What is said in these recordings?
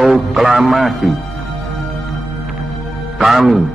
Proklamasi. Kami,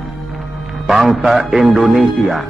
bangsa Indonesia,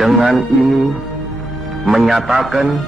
dengan ini menyatakan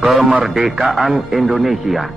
kemerdekaan Indonesia.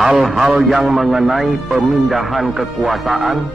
Hal-hal yang mengenai pemindahan kekuasaan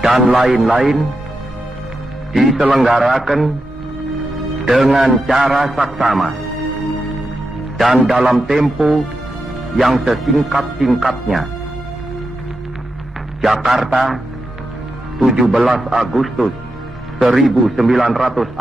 dan lain-lain diselenggarakan dengan cara saksama dan dalam tempo yang sesingkat-singkatnya. Jakarta, 17 Agustus 1945,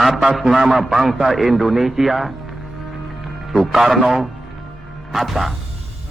atas nama bangsa Indonesia, Soekarno, Hatta.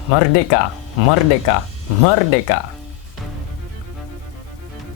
Merdeka, merdeka, merdeka.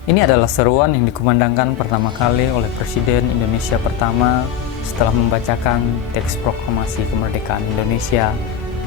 Ini adalah seruan yang dikumandangkan pertama kali oleh Presiden Indonesia pertama setelah membacakan teks proklamasi kemerdekaan Indonesia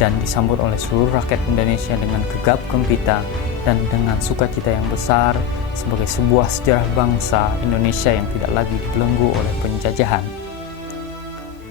dan disambut oleh seluruh rakyat Indonesia dengan gegap gempita dan dengan sukacita yang besar sebagai sebuah sejarah bangsa Indonesia yang tidak lagi dibelenggu oleh penjajahan.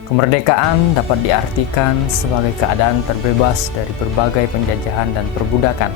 Kemerdekaan dapat diartikan sebagai keadaan terbebas dari berbagai penjajahan dan perbudakan.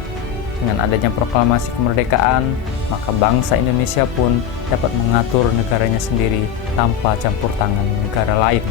Dengan adanya proklamasi kemerdekaan, maka bangsa Indonesia pun dapat mengatur negaranya sendiri tanpa campur tangan negara lain.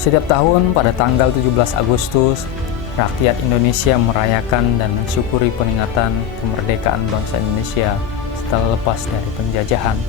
Setiap tahun pada tanggal 17 Agustus, rakyat Indonesia merayakan dan mensyukuri peringatan kemerdekaan bangsa Indonesia setelah lepas dari penjajahan.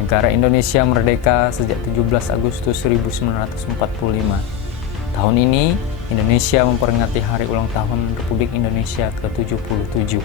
Negara Indonesia merdeka sejak 17 Agustus 1945. Tahun ini, Indonesia memperingati hari ulang tahun Republik Indonesia ke-77.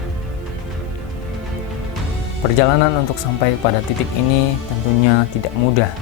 Perjalanan untuk sampai pada titik ini tentunya tidak mudah.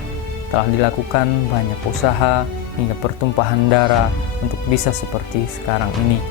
Telah dilakukan banyak usaha hingga pertumpahan darah untuk bisa seperti sekarang ini.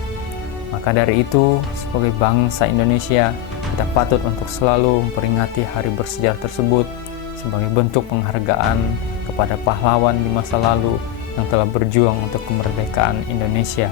Maka dari itu, sebagai bangsa Indonesia, kita patut untuk selalu memperingati hari bersejarah tersebut sebagai bentuk penghargaan kepada pahlawan di masa lalu yang telah berjuang untuk kemerdekaan Indonesia.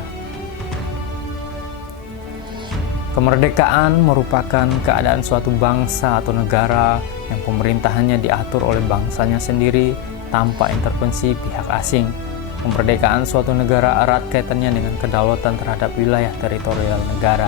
Kemerdekaan merupakan keadaan suatu bangsa atau negara yang pemerintahannya diatur oleh bangsanya sendiri tanpa intervensi pihak asing. Kemerdekaan suatu negara erat kaitannya dengan kedaulatan terhadap wilayah teritorial negara.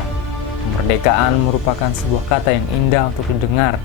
Kemerdekaan merupakan sebuah kata yang indah untuk didengar,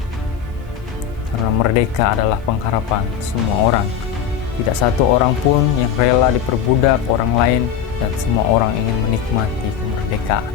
karena merdeka adalah pengharapan semua orang. Tidak satu orang pun yang rela diperbudak orang lain dan semua orang ingin menikmati kemerdekaan.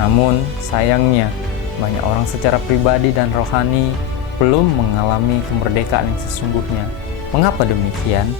Namun sayangnya banyak orang secara pribadi dan rohani belum mengalami kemerdekaan yang sesungguhnya. Mengapa demikian?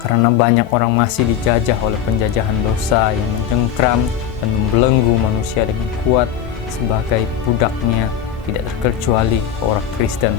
Karena banyak orang masih dijajah oleh penjajahan dosa yang mencengkram dan membelenggu manusia dengan kuat sebagai budaknya, tidak terkecuali orang Kristen.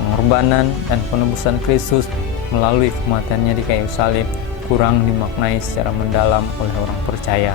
Pengorbanan dan penebusan Kristus melalui kematiannya di kayu salib kurang dimaknai secara mendalam oleh orang percaya,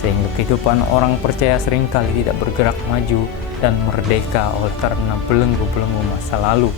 sehingga kehidupan orang percaya seringkali tidak bergerak maju dan merdeka oleh karena belenggu-belenggu masa lalu.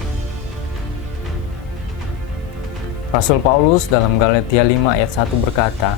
Rasul Paulus dalam Galatia 5 ayat 1 berkata,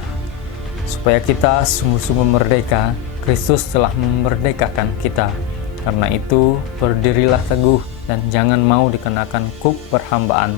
supaya kita sungguh-sungguh merdeka, Kristus telah memerdekakan kita. Karena itu, berdirilah teguh dan jangan mau dikenakan kuk perhambaan.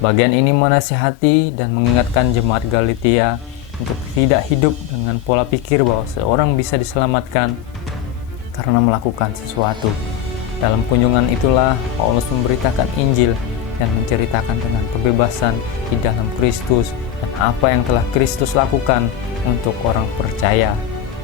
Bagian ini menasihati dan mengingatkan jemaat Galatia untuk tidak hidup dengan pola pikir bahwa seorang bisa diselamatkan karena melakukan sesuatu. Dalam kunjungan itulah Paulus memberitakan Injil dan menceritakan tentang kebebasan di dalam Kristus dan apa yang telah Kristus lakukan untuk orang percaya.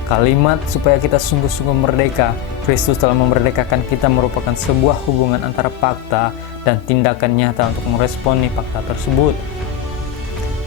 Kalimat supaya kita sungguh-sungguh merdeka, Kristus telah memerdekakan kita merupakan sebuah hubungan antara fakta dan tindakan nyata untuk meresponi fakta tersebut.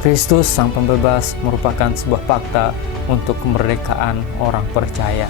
Kristus sang pembebas merupakan sebuah fakta untuk kemerdekaan orang percaya.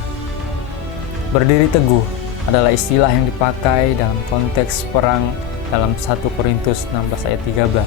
Berdiri teguh adalah istilah yang dipakai dalam konteks perang dalam 1 Korintus 16 ayat 13.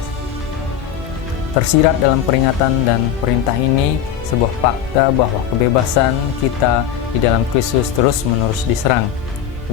Tersirat dalam peringatan dan perintah ini sebuah fakta bahwa kebebasan kita di dalam Kristus terus-menerus diserang.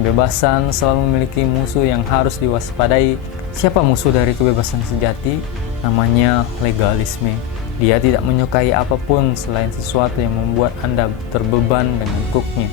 Kebebasan selalu memiliki musuh yang harus diwaspadai. Siapa musuh dari kebebasan sejati? Namanya legalisme. Dia tidak menyukai apapun selain sesuatu yang membuat Anda terbeban dengan kuknya.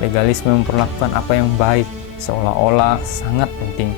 Legalisme memperlakukan apa yang baik seolah-olah sangat penting.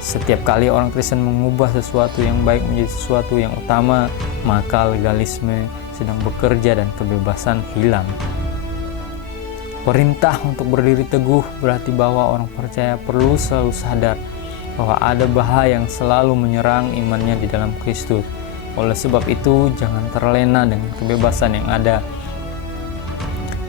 Setiap kali orang Kristen mengubah sesuatu yang baik menjadi sesuatu yang utama, maka legalisme sedang bekerja dan kebebasan hilang. Perintah untuk berdiri teguh berarti bahwa orang percaya perlu selalu sadar bahwa ada bahaya yang selalu menyerang imannya di dalam Kristus. Oleh sebab itu, jangan terlena dengan kebebasan yang ada.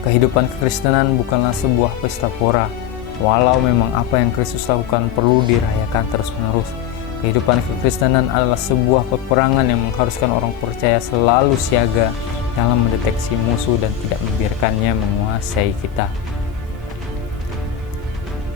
Kehidupan kekristenan bukanlah sebuah pesta pora. Walau memang apa yang Kristus lakukan perlu dirayakan terus-menerus, kehidupan kekristenan adalah sebuah peperangan yang mengharuskan orang percaya selalu siaga dalam mendeteksi musuh dan tidak membiarkannya menguasai kita.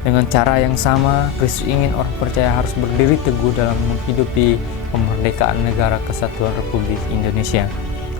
Dengan cara yang sama, Kristus ingin orang percaya harus berdiri teguh dalam menghidupi kemerdekaan negara kesatuan Republik Indonesia.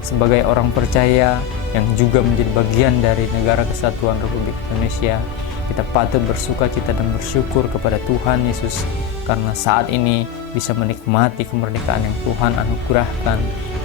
Sebagai orang percaya yang juga menjadi bagian dari negara kesatuan Republik Indonesia, kita patut bersukacita dan bersyukur kepada Tuhan Yesus karena saat ini bisa menikmati kemerdekaan yang Tuhan anugerahkan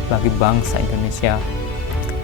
bagi bangsa Indonesia.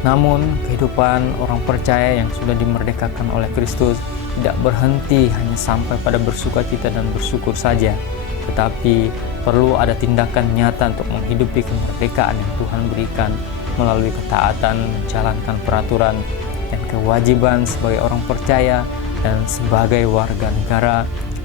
Namun, kehidupan orang percaya yang sudah dimerdekakan oleh Kristus tidak berhenti hanya sampai pada bersukacita dan bersyukur saja, tetapi perlu ada tindakan nyata untuk menghidupi kemerdekaan yang Tuhan berikan melalui ketaatan menjalankan peraturan dan kewajiban sebagai orang percaya dan sebagai warga negara,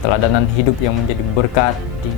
teladanan hidup yang menjadi berkat di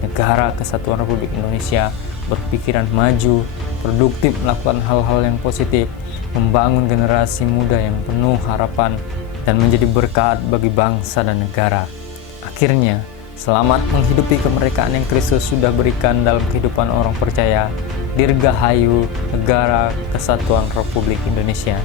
negara kesatuan Republik Indonesia, berpikiran maju, produktif, melakukan hal-hal yang positif, membangun generasi muda yang penuh harapan, dan menjadi berkat bagi bangsa dan negara. Akhirnya, selamat menghidupi kemerdekaan yang Kristus sudah berikan dalam kehidupan orang percaya. Dirgahayu Negara Kesatuan Republik Indonesia.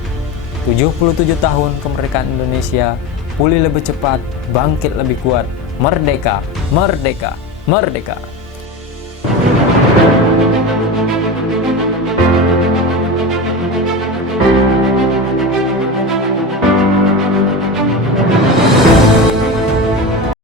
77 tahun kemerdekaan Indonesia, pulih lebih cepat, bangkit lebih kuat, merdeka, merdeka, merdeka.